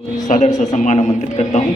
सादर से सम्मान आमंत्रित करता हूं।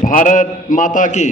भारत माता की,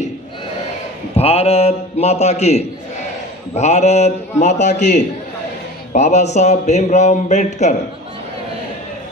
भारत माता की, भारत माता की। बाबा साहब भीमराव अंबेडकर,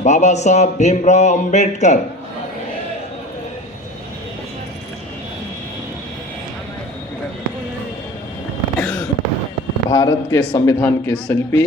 बाबा साहब भीमराव अंबेडकर। भारत के संविधान के शिल्पी,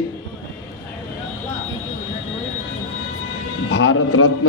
भारत रत्न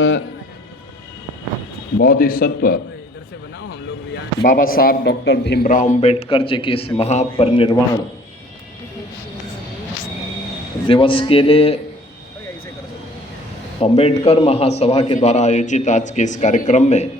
बोधिसत्व बाबा साहब डॉक्टर भीमराव अंबेडकर जी के इस महापरिनिर्वाण दिवस के लिए अंबेडकर महासभा के द्वारा आयोजित आज के इस कार्यक्रम में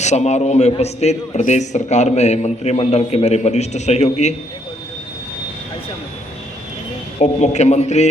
समारोह में उपस्थित प्रदेश सरकार में मंत्रिमंडल के मेरे वरिष्ठ सहयोगी, उप मुख्यमंत्री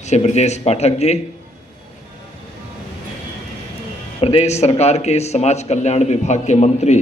श्री ब्रजेश पाठक जी, प्रदेश सरकार के समाज कल्याण विभाग के मंत्री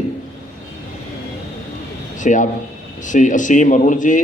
श्री असीम अरुण जी,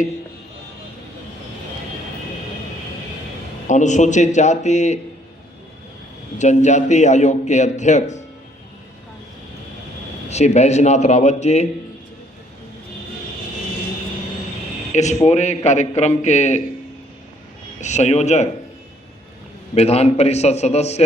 अनुसूचित जाति जनजाति आयोग के अध्यक्ष श्री बैजनाथ रावत जी, इस पूरे कार्यक्रम के संयोजक विधान परिषद सदस्य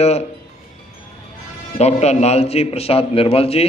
डॉक्टर लालजी प्रसाद निर्मल जी,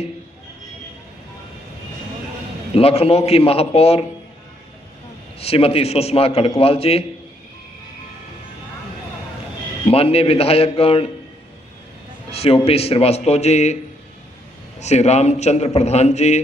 लखनऊ की महापौर श्रीमती सुषमा कड़कवाल जी, माननीय विधायकगण श्री ओपी श्रीवास्तव जी, श्री रामचंद्र प्रधान जी,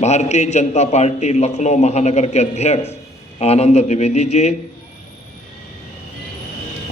भारतीय जनता पार्टी लखनऊ महानगर के अध्यक्ष आनंद द्विवेदी जी,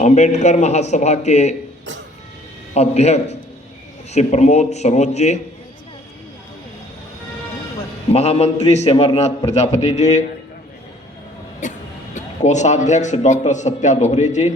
अंबेडकर महासभा के अध्यक्ष श्री प्रमोद सरोज जी, महामंत्री श्री अमरनाथ प्रजापति जी, कोषाध्यक्ष डॉक्टर सत्या दोहरे जी,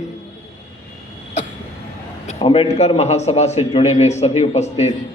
अंबेडकर महासभा से जुड़े हुए सभी उपस्थित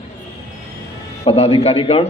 पदाधिकारीगण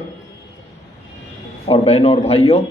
और बहनों और भाइयों,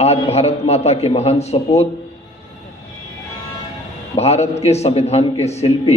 आज भारत माता के महान सपूत, भारत के संविधान के शिल्पी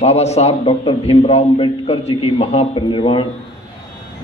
बाबा साहब डॉक्टर भीमराव अंबेडकर जी की महापरिनिर्वाण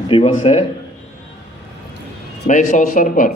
दिवस है। मैं इस अवसर पर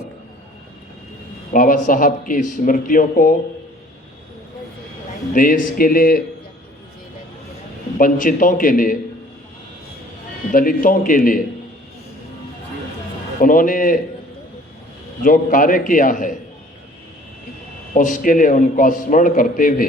बाबा साहब की स्मृतियों को देश के लिए, वंचितों के लिए, दलितों के लिए उन्होंने जो कार्य किया है उसके लिए उनको स्मरण करते हुए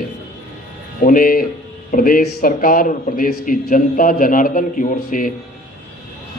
उन्हें प्रदेश सरकार और प्रदेश की जनता जनार्दन की ओर से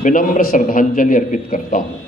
विनम्र श्रद्धांजलि अर्पित करता हूं।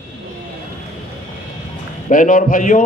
बहनों और भाइयों,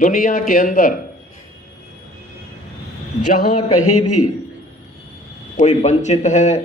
दुनिया के अंदर जहां कहीं भी कोई वंचित है,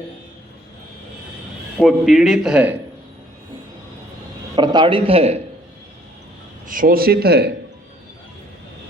कोई पीड़ित है, प्रताड़ित है, शोषित है,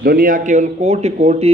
दुनिया के उन कोटि कोटि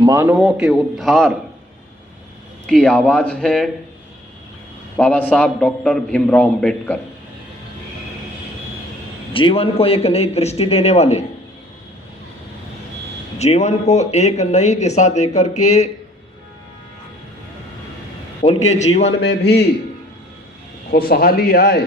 मानवों के उद्धार की आवाज़ है बाबा साहब डॉक्टर भीमराव अंबेडकर। जीवन को एक नई दृष्टि देने वाले, जीवन को एक नई दिशा देकर के उनके जीवन में भी खुशहाली आए,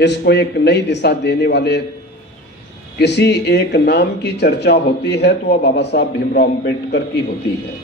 इसको एक नई दिशा देने वाले किसी एक नाम की चर्चा होती है तो वह बाबा साहब भीमराव अंबेडकर की होती है।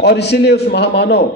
और इसीलिए उस महामानव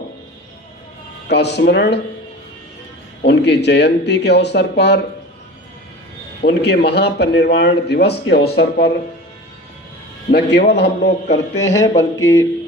का स्मरण उनकी जयंती के अवसर पर, उनके महापरिनिर्वाण दिवस के अवसर पर न केवल हम लोग करते हैं, बल्कि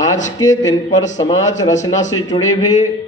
आज के दिन पर समाज रचना से जुड़े हुए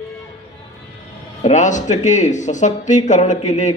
राष्ट्र के सशक्तिकरण के लिए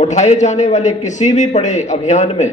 उठाए जाने वाले किसी भी बड़े अभियान में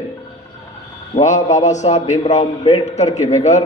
वह बाबा साहब भीमराव अंबेडकर के बगैर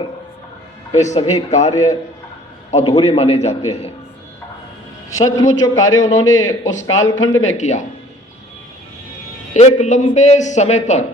वे सभी कार्य अधूरे माने जाते हैं। सचमुच जो कार्य उन्होंने उस कालखंड में किया, एक लंबे समय तक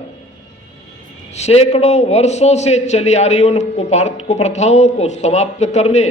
सैकड़ों वर्षों से चली आ रही उन कुप्रथाओं को समाप्त करने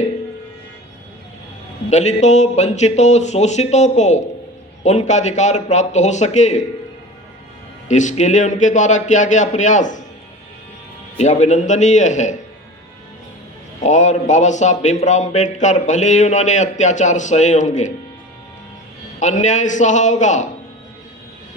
दलितों, वंचितों, शोषितों को उनका अधिकार प्राप्त हो सके, इसके लिए उनके द्वारा किया गया प्रयास यह अभिनंदनीय है। और बाबा साहब भीमराव अंबेडकर भले ही उन्होंने अत्याचार सहे होंगे, अन्याय सहा होगा,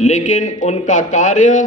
लेकिन उनका कार्य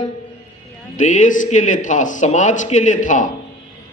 देश के लिए था, समाज के लिए था।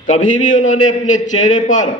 कभी भी उन्होंने अपने चेहरे पर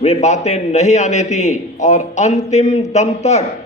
वे बातें नहीं आने दी और अंतिम दम तक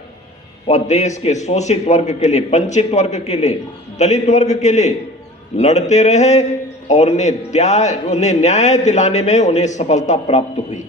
वह देश के शोषित वर्ग के लिए, वंचित वर्ग के लिए, दलित वर्ग के लिए लड़ते रहे और उन्हें न्याय दिलाने में उन्हें सफलता प्राप्त हुई।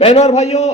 बहनों और भाइयों,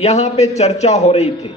यहां पे चर्चा हो रही थी,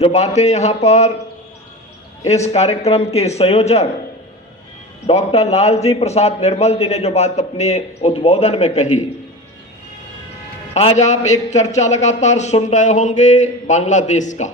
जो बातें यहां पर इस कार्यक्रम के संयोजक डॉक्टर लालजी प्रसाद निर्मल जी ने जो बात अपने उद्बोधन में कही, आज आप एक चर्चा लगातार सुन रहे होंगे बांग्लादेश का।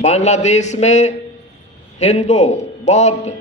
बांग्लादेश में हिंदू, बौद्ध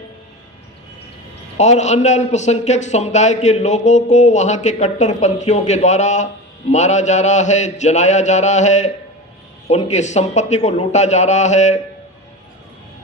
और अन्य अल्पसंख्यक समुदाय के लोगों को वहां के कट्टरपंथियों के द्वारा मारा जा रहा है, जलाया जा रहा है, उनकी संपत्ति को लूटा जा रहा है,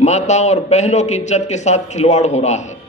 माताओं और बहनों की इज्जत के साथ खिलवाड़ हो रहा है।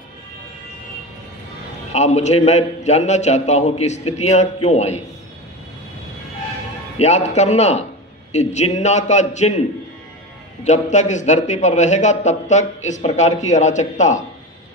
मैं जानना चाहता हूं कि स्थितियां क्यों आई। याद करना, ये जिन्ना का जिन्न जब तक इस धरती पर रहेगा तब तक इस प्रकार की अराजकता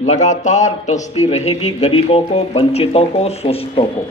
लगातार डसती रहेगी, गरीबों को, वंचितों को, शोषितों को।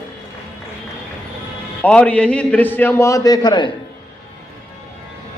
और यही दृश्य हम वहां देख रहे हैं।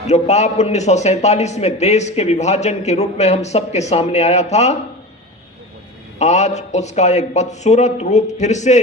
जो पाप 1947 में देश के विभाजन के रूप में हम सबके सामने आया था, आज उसका एक बदसूरत रूप फिर से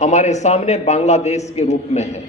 हमारे सामने बांग्लादेश के रूप में है।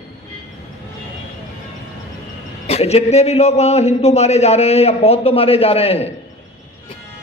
जितने भी लोग वहां हिंदू मारे जा रहे हैं या बौद्ध मारे जा रहे हैं,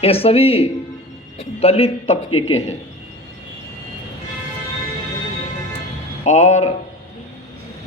ये सभी दलित तबके के हैं। और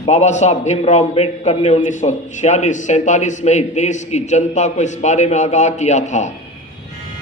बाबा साहब भीमराव अंबेडकर ने 1946-47 में ही देश की जनता को इस बारे में आगाह किया था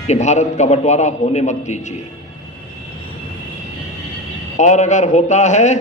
कि भारत का बंटवारा होने मत दीजिए, और अगर होता है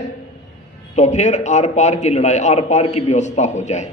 तो फिर आर पार की लड़ाई, आर पार की व्यवस्था हो जाए।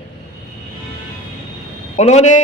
उन्होंने,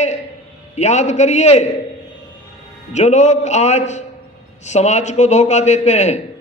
याद करिए, जो लोग आज समाज को धोखा देते हैं,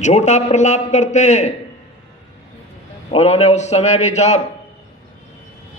झूठा प्रलाप करते हैं, उन्होंने उस समय भी जब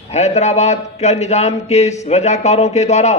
हैदराबाद का निजाम के इस रजाकारों के द्वारा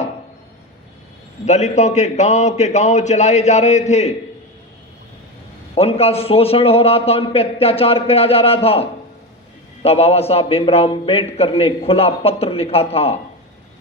दलितों के गांव चलाए जा रहे थे, उनका शोषण हो रहा था, उन पर अत्याचार किया जा रहा था, तब बाबा साहब भीमराव अंबेडकर ने खुला पत्र लिखा था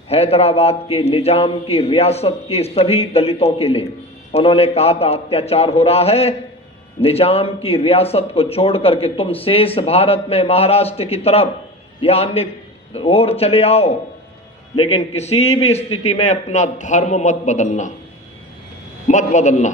हैदराबाद के निजाम की रियासत के सभी दलितों के लिए। उन्होंने कहा था, अत्याचार हो रहा है, निजाम की रियासत को छोड़ करके तुम शेष भारत में महाराष्ट्र की तरफ या अन्य ओर चले आओ, लेकिन किसी भी स्थिति में अपना धर्म मत बदलना।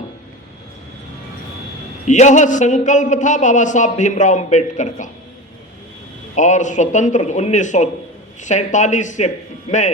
यह संकल्प था बाबा साहब भीमराव अंबेडकर का। और स्वतंत्र 1947 में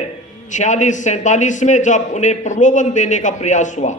46-47 में जब उन्हें प्रलोभन देने का प्रयास हुआ,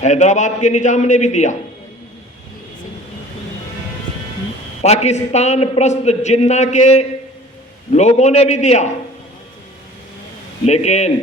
हैदराबाद के निजाम ने भी दिया, पाकिस्तान प्रस्त जिन्ना के लोगों ने भी दिया, लेकिन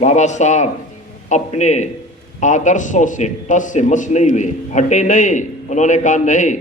बाबा साहब अपने आदर्शों से टस से मस नहीं हुए, हटे नहीं। उन्होंने कहा, नहीं,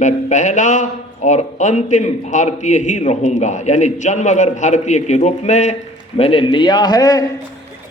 मैं पहला और अंतिम भारतीय ही रहूंगा, यानी जन्म अगर भारतीय के रूप में मैंने लिया है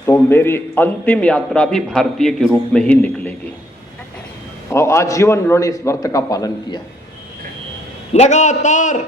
तो मेरी अंतिम यात्रा भी भारतीय के रूप में ही निकलेगी। और आजीवन उन्होंने इस व्रत का पालन किया। लगातार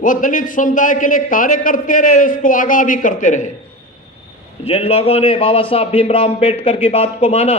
वह दलित समुदाय के लिए कार्य करते रहे, उसको आगाह भी करते रहे। जिन लोगों ने बाबा साहब भीमराव अंबेडकर की बात को माना,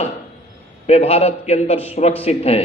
वे भारत के अंदर सुरक्षित हैं,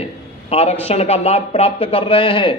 आरक्षण का लाभ प्राप्त कर रहे हैं,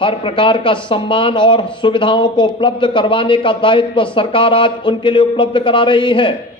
हर प्रकार का सम्मान और सुविधाओं को उपलब्ध करवाने का दायित्व सरकार आज उनके लिए उपलब्ध करा रही है।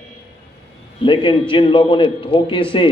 लेकिन जिन लोगों ने धोखे से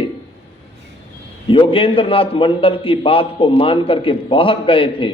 योगेंद्र नाथ मंडल की बात को मान करके बहक गए थे,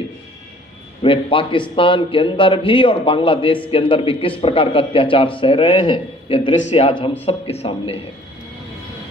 वे पाकिस्तान के अंदर भी और बांग्लादेश के अंदर भी किस प्रकार का अत्याचार सह रहे हैं, यह दृश्य आज हम सबके सामने है।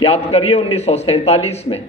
याद करिए 1947 में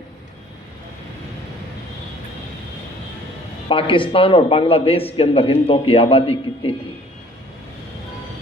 पाकिस्तान और बांग्लादेश के अंदर हिंदुओं की आबादी कितनी थी?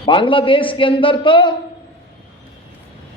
बांग्लादेश के अंदर तो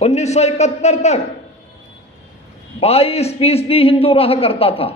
1971 तक 22% हिंदू रहा करता था।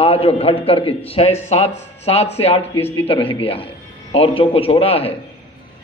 आज वो घट करके 7 से 8% तक रह गया है। और जो कुछ हो रहा है,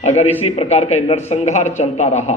अगर इसी प्रकार का नरसंहार चलता रहा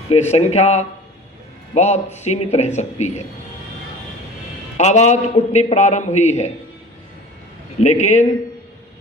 तो ये संख्या बहुत सीमित रह सकती है। आवाज उठनी प्रारंभ हुई है, लेकिन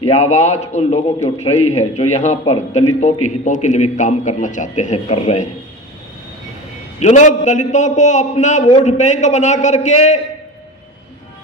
यह आवाज उन लोगों की उठ रही है जो यहां पर दलितों के हितों के लिए भी काम करना चाहते हैं, कर रहे हैं। जो लोग दलितों को अपना वोट बैंक बना करके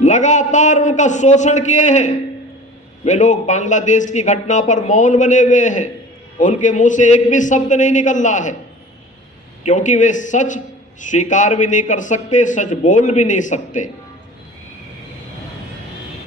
लगातार उनका शोषण किए हैं, वे लोग बांग्लादेश की घटना पर मौन बने हुए हैं। उनके मुंह से एक भी शब्द नहीं निकल रहा है, क्योंकि वे सच स्वीकार भी नहीं कर सकते, सच बोल भी नहीं सकते।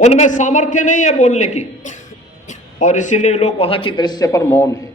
उनमें सामर्थ्य नहीं है बोलने की, और इसीलिए लोग वहां की दृश्य पर मौन है।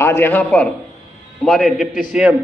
आज यहां पर हमारे डिप्टी सीएम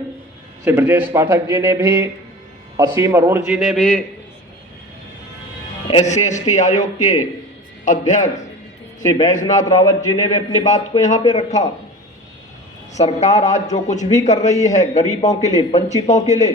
श्री ब्रजेश पाठक जी ने भी, असीम अरुण जी ने भी, SC/ST आयोग के अध्यक्ष श्री बैजनाथ रावत जी ने भी अपनी बात को यहां पे रखा। सरकार आज जो कुछ भी कर रही है गरीबों के लिए, वंचितों के लिए,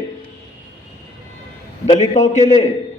दलितों के लिए,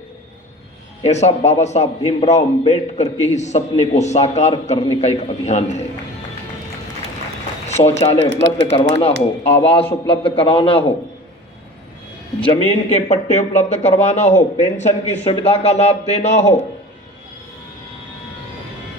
ऐसा बाबा साहब भीमराव अंबेडकर के ही सपने को साकार करने का एक अभियान है। शौचालय उपलब्ध करवाना हो, आवास उपलब्ध कराना हो, जमीन के पट्टे उपलब्ध करवाना हो, पेंशन की सुविधा का लाभ देना हो,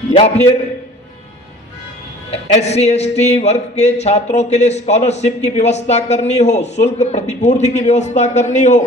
या फिर SC/ST वर्ग के छात्रों के लिए स्कॉलरशिप की व्यवस्था करनी हो, शुल्क प्रतिपूर्ति की व्यवस्था करनी हो,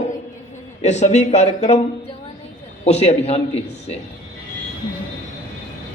ये सभी कार्यक्रम उसी अभियान के हिस्से हैं।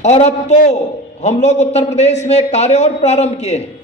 और अब तो हम लोग उत्तर प्रदेश में कार्य और प्रारंभ किए हैं।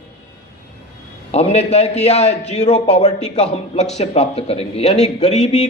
हमने तय किया है जीरो पॉवर्टी का हम लक्ष्य प्राप्त करेंगे, यानी गरीबी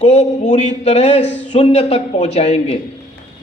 को पूरी तरह शून्य तक पहुंचाएंगे।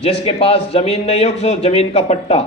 जिसके पास जमीन नहीं हो उसको जमीन का पट्टा,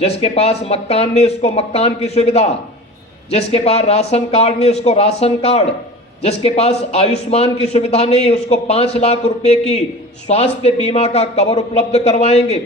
जिसके पास मकान नहीं उसको मकान की सुविधा, जिसके पास राशन कार्ड नहीं उसको राशन कार्ड, जिसके पास आयुष्मान की सुविधा नहीं उसको 5 लाख रुपए की स्वास्थ्य बीमा का कवर उपलब्ध करवाएंगे,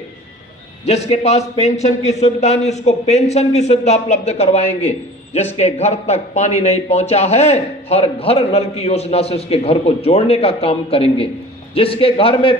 जिसके पास पेंशन की सुविधा नहीं उसको पेंशन की सुविधा उपलब्ध करवाएंगे, जिसके घर तक पानी नहीं पहुंचा है हर घर नल की योजना से उसके घर को जोड़ने का काम करेंगे, जिसके घर में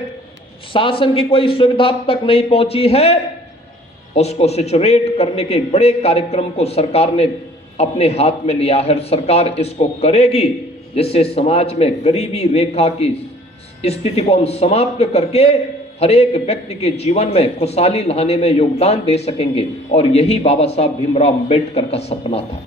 शासन की कोई सुविधा अब तक नहीं पहुंची है उसको सिचुएट करने के बड़े कार्यक्रम को सरकार ने अपने हाथ में लिया है। और सरकार इसको करेगी जिससे समाज में गरीबी रेखा की स्थिति को हम समाप्त करके हर एक व्यक्ति के जीवन में खुशहाली लाने में योगदान दे सकेंगे। और यही बाबा साहब भीमराव अंबेडकर का सपना था।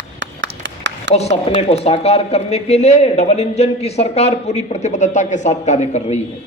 उस सपने को साकार करने के लिए डबल इंजन की सरकार पूरी प्रतिबद्धता के साथ कार्य कर रही है।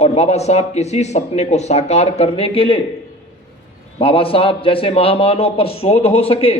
और बाबा साहब के इसी सपने को साकार करने के लिए बाबा साहब जैसे महामानव पर शोध हो सके,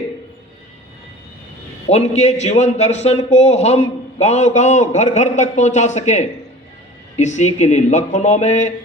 उनके जीवन दर्शन को हम गांव-गांव, घर-घर तक पहुंचा सकें, इसी के लिए लखनऊ में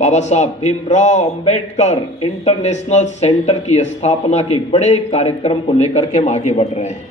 बाबा साहब भीमराव अंबेडकर इंटरनेशनल सेंटर की स्थापना के बड़े कार्यक्रम को लेकर के हम आगे बढ़ रहे हैं।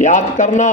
याद करना,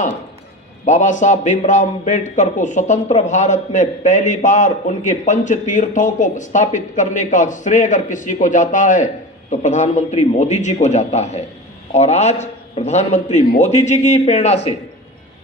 बाबा साहब भीमराव अंबेडकर को स्वतंत्र भारत में पहली बार उनके पंच तीर्थों को स्थापित करने का श्रेय अगर किसी को जाता है तो प्रधानमंत्री मोदी जी को जाता है। और आज प्रधानमंत्री मोदी जी की प्रेरणा से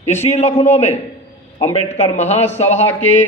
इसी लखनऊ में अंबेडकर महासभा के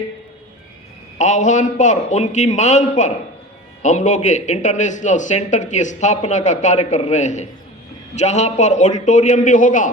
आह्वान पर, उनकी मांग पर हम लोग इंटरनेशनल सेंटर की स्थापना का कार्य कर रहे हैं, जहां पर ऑडिटोरियम भी होगा,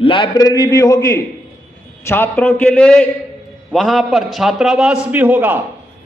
लाइब्रेरी भी होगी, छात्रों के लिए वहां पर छात्रावास भी होगा,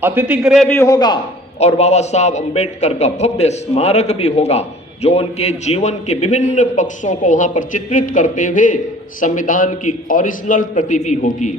अतिथि गृह भी होगा और बाबा साहब अंबेडकर का भव्य स्मारक भी होगा, जो उनके जीवन के विभिन्न पक्षों को वहां पर चित्रित करते हुए संविधान की ओरिजिनल प्रति भी होगी।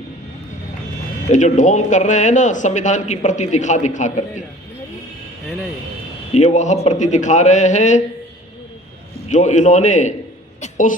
ये जो ढोंग कर रहे हैं ना संविधान की प्रति दिखा दिखा करके, ये वह प्रति दिखा रहे हैं जो इन्होंने उस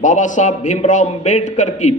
बाबा साहब भीमराव अंबेडकर की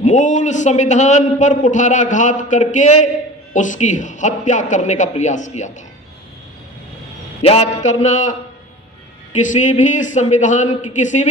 मूल संविधान पर कुठाराघात करके उसकी हत्या करने का प्रयास किया था। याद करना, किसी भी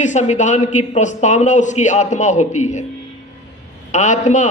संविधान की प्रस्तावना उसकी आत्मा होती है। आत्मा,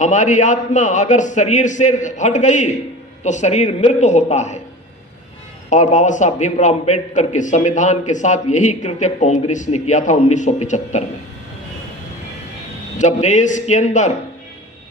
हमारी आत्मा अगर शरीर से हट गई तो शरीर मृत होता है। और बाबा साहब भीमराव अम्बेडकर के संविधान के साथ यही कृत्य कांग्रेस ने किया था 1975 में, जब देश के अंदर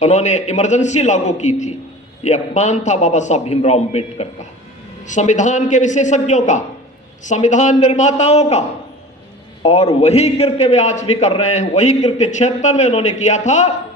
उन्होंने इमरजेंसी लागू की थी। यह अपमान था बाबा साहब भीमराव अम्बेडकर का, संविधान के विशेषज्ञों का, संविधान निर्माताओं का। और वही कृत्य वे आज भी कर रहे हैं। वही कृत्य 76 में उन्होंने किया था,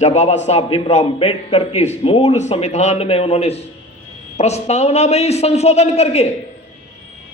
जब बाबा साहब भीमराव अम्बेडकर की इस मूल संविधान में उन्होंने प्रस्तावना में ही संशोधन करके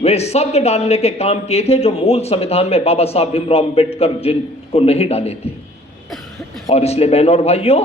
वे शब्द डालने के काम किए थे जो मूल संविधान में बाबा साहब भीमराव अम्बेडकर जिनको नहीं डाले थे। और इसलिए बहनों और भाइयों,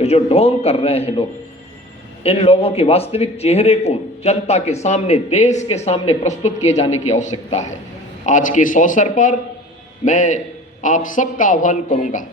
ये जो ढोंग कर रहे हैं लोग, इन लोगों के वास्तविक चेहरे को जनता के सामने, देश के सामने प्रस्तुत किए जाने की आवश्यकता है। आज के इस अवसर पर मैं आप सबका आह्वान करूंगा,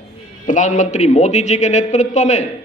प्रधानमंत्री मोदी जी के नेतृत्व में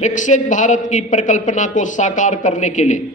विकसित भारत की परिकल्पना को साकार करने के लिए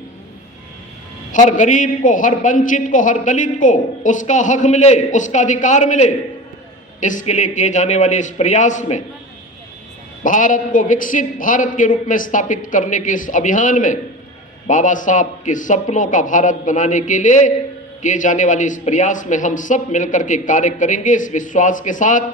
हर गरीब को, हर वंचित को, हर दलित को उसका हक मिले, उसका अधिकार मिले, इसके लिए किए जाने वाले इस प्रयास में, भारत को विकसित भारत के रूप में स्थापित करने के इस अभियान में, बाबा साहब के सपनों का भारत बनाने के लिए किए जाने वाले इस प्रयास में हम सब मिलकर के कार्य करेंगे। इस विश्वास के साथ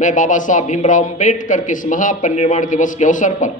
मैं बाबा साहब भीमराव अम्बेडकर के इस महापरिनिर्वाण दिवस के अवसर पर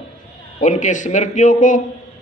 उनके स्मृतियों को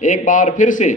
एक बार फिर से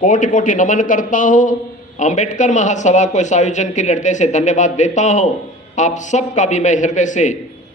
कोटि कोटि नमन करता हूं। अम्बेडकर महासभा को इस आयोजन के लिए हृदय से धन्यवाद देता हूं। आप सबका भी मैं हृदय से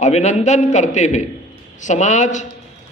अभिनंदन करते हुए समाज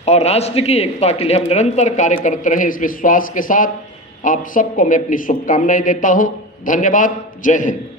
और राष्ट्र की एकता के लिए हम निरंतर कार्य करते रहें, इस विश्वास के साथ आप सबको मैं अपनी शुभकामनाएं देता हूं। धन्यवाद। जय हिंद।